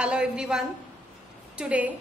Hello everyone. Today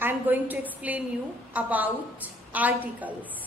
I am going to explain you about articles.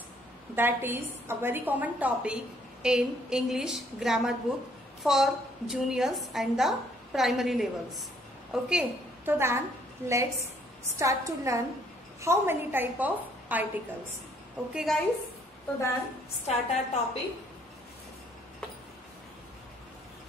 That is a very common topic in English grammar book for juniors and the primary levels. Okay, so then let's start to learn how many type of articles. Okay guys, so then start our topic.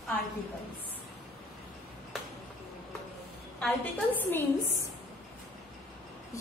Articles. Articles means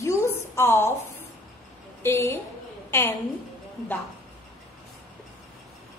use of a, an, the.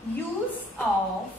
Use of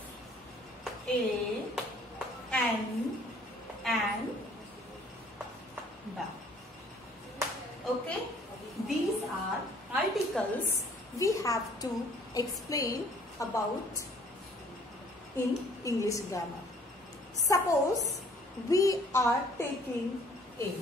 a, an, and the. Okay, these are articles we have to explain about in English grammar. Suppose we are taking A.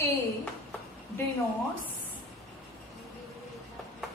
A denotes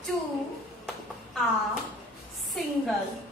to a single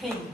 thing.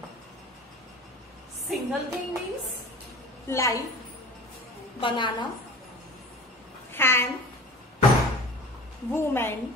Single thing means like banana, hand, woman,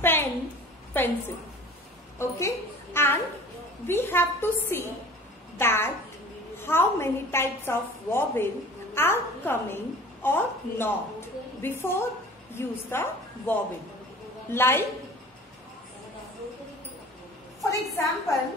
pen, pencil. Okay, and we have to see that how many types of vowel are coming or not before use the vowel. Like, for example,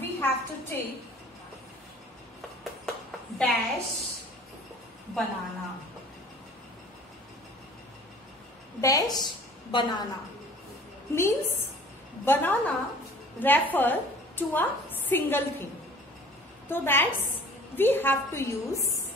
we have to take dash banana. Dash banana means banana refer to a single thing. So that's we have to use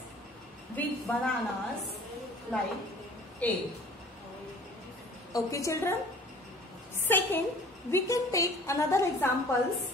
with bananas like A. Okay children. Second, we can take another examples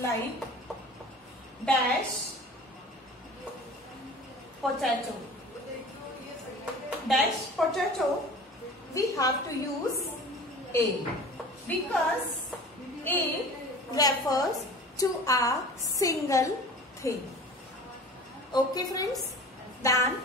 like dash potato. Dash potato, we have to use A because A refers to a single thing. Okay friends, then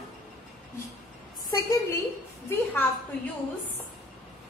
secondly we have to use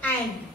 and.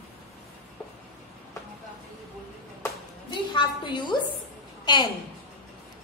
We have to use and.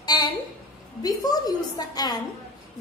And before use the and,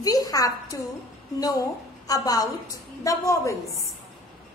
we have to know about the vowels.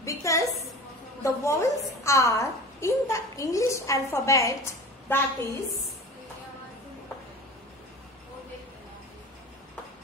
Because the vowels are in the English alphabet, that is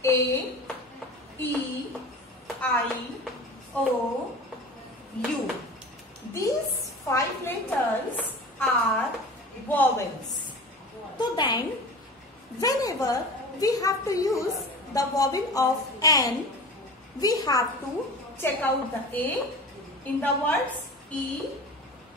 A, E, I, O, U. These 5 letters are vowels. So then, whenever we have to use the vowel of N, we have to check out the A in the words E,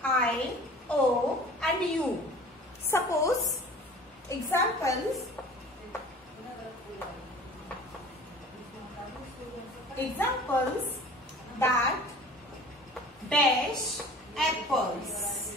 I, O and U. Suppose examples that dash apples.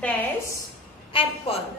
Dash apple.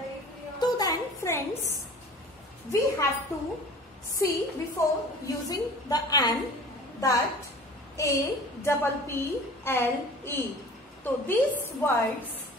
So then friends, we have to see before using the and that A double P L E. So these words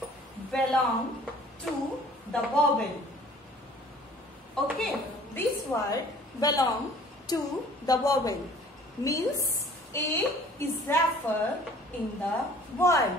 belong to the vowel. Okay, this word belong to the vowel. Means A is referred in the word.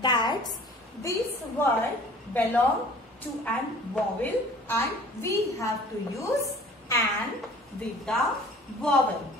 That's this word belong to an vowel and we have to use and with the vowel.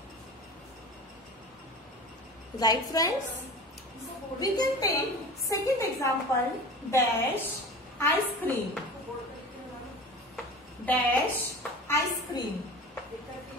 Right friends? We can take second example dash ice cream. Dash ice cream.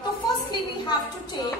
So firstly we have to take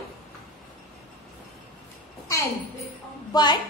N, but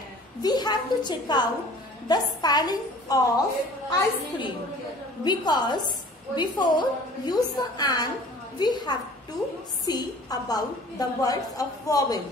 we have to check out the spelling of ice cream because before use the and we have to see about the words of vowel.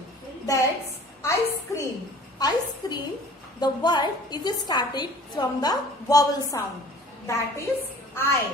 That's ice cream. Ice cream the word is started from the vowel sound, that is I.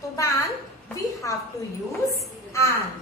So then we have to use an,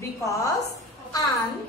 because an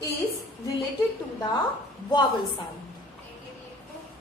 is related to the vowel sound.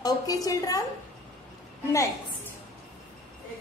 Okay children? Next,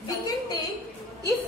we can take if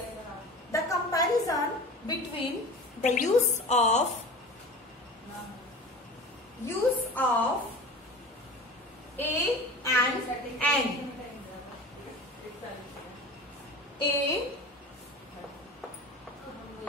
the comparison between the use of a and an. A,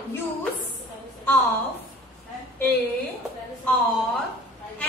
use of a or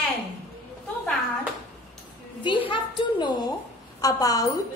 an. So that we have to know about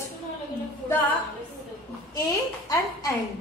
the a and an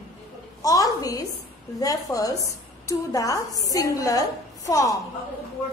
always refers to the singular form.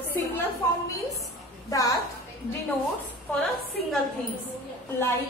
Singular form means that denotes for a single things like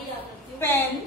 pen,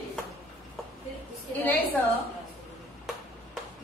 eraser,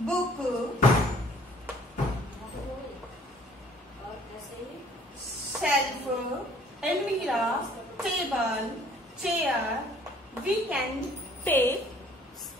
book, shelf, almirah, table, chair. We can take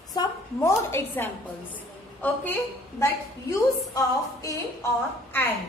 some more examples. Okay, that use of a or an.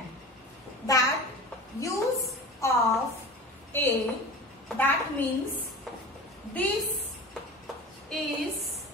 That use of a, that means this is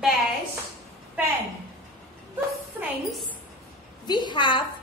dash pen. So friends, we have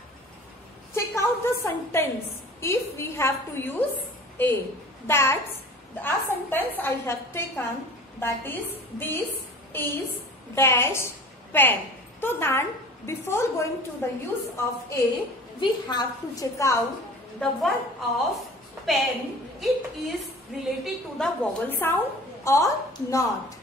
check out the sentence if we have to use a. That's a sentence I have taken, that is this is dash pen. So then before going to the use of a, we have to check out the word of pen. It is related to the vowel sound or not.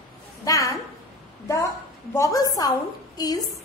Then the vowel sound is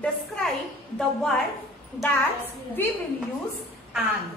describe the word that we will use an.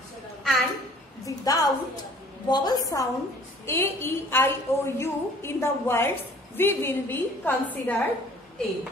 And without vowel sound a, e, I, o, u in the words, we will be considered a.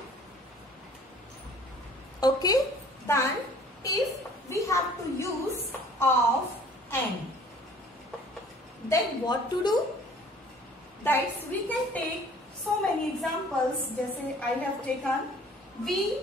Okay, then if we have to use of an, then what to do? That's we can take so many examples. Just I have taken, we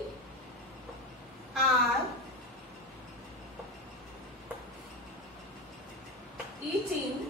are eating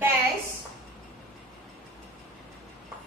dash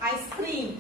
ice cream.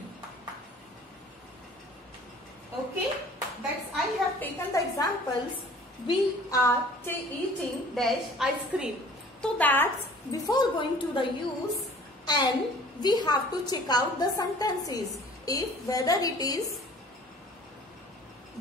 Okay, that's I have taken the examples. We are eating dash ice cream. So that's before going to the use and we have to check out the sentences. If whether it is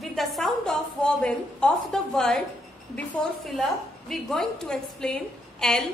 with the sound of vowel of the word before fill up, we going to explain L,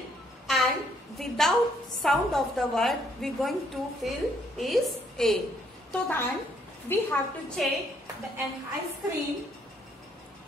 and without sound of the word we going to fill is A. So then we have to check the ice cream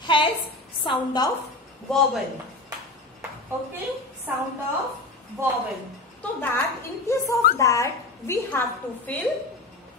has sound of vowel. Okay, sound of vowel. So that in case of that we have to fill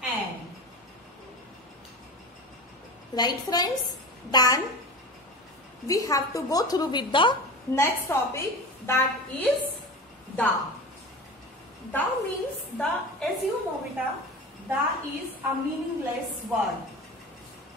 an. Right friends? Then we have to go through with the next topic, that is the. The means the, as you know beta, the is a meaningless word.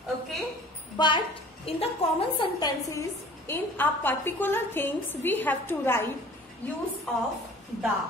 Okay, but in the common sentences in a particular things we have to write use of the.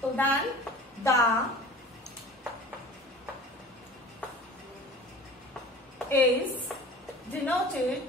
So then the is denoted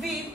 with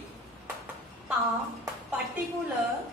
a particular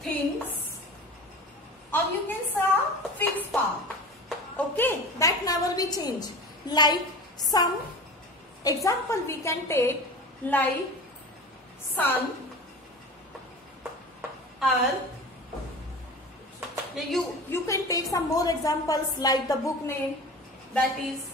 things, or you can say a fixed part. Okay, that never be changed. Like some example we can take, like sun, earth. You can take some more examples like the book name, that is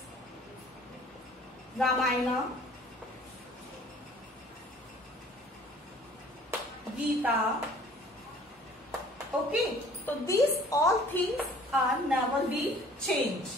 Ramayana, Gita. Okay, so these all things are never be changed.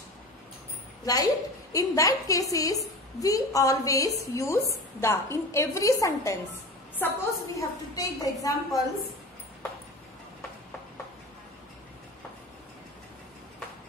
Right? In that cases we always use the in every sentence. Suppose we have to take the examples.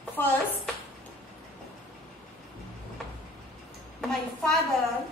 First, my father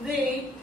read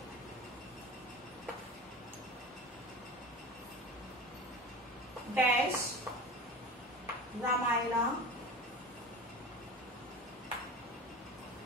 dash Ramayana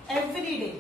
every day.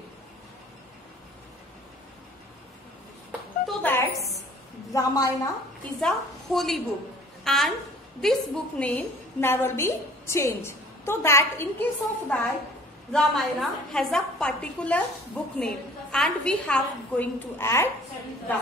So that's Ramayana is a holy book and this book name never be changed. So that in case of that, Ramayana has a particular book name and we have going to add the.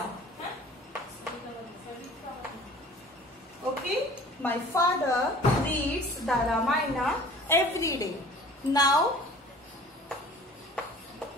Okay, my father reads the Ramayana every day. Now,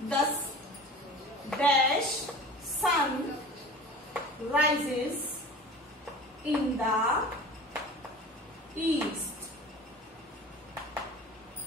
the dash sun rises in the east.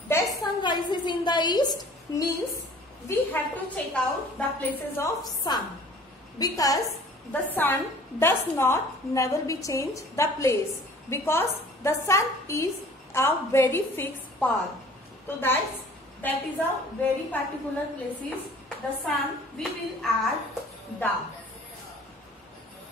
Dash sun rises in the east means we have to check out the places of sun because the sun does not never be changed the place because the sun is a very fixed part. So that is a very particular places. The sun we will add the.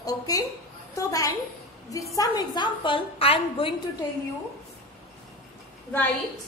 Okay. So then with some example I am going to tell you. Write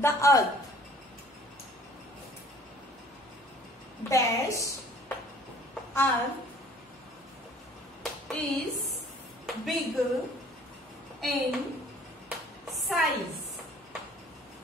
the earth dash earth is big in size.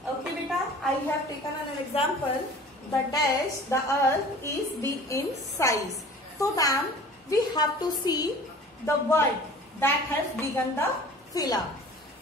Okay beta, I have taken an example. The dash, the earth is big in size. So then we have to see the word that has begun the fill up.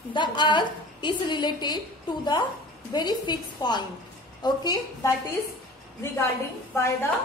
The earth is related to the very fixed point. Okay, that is regarding by the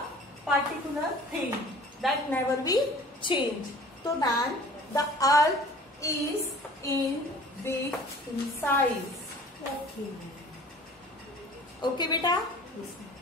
particular thing that never be changed. So then the earth is in big in size. Okay beta?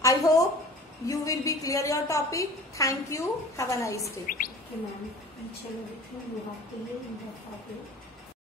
I hope you will be clear your topic. Thank you. Have a nice day. Okay ma'am. Each and everything you have to leave in the topic.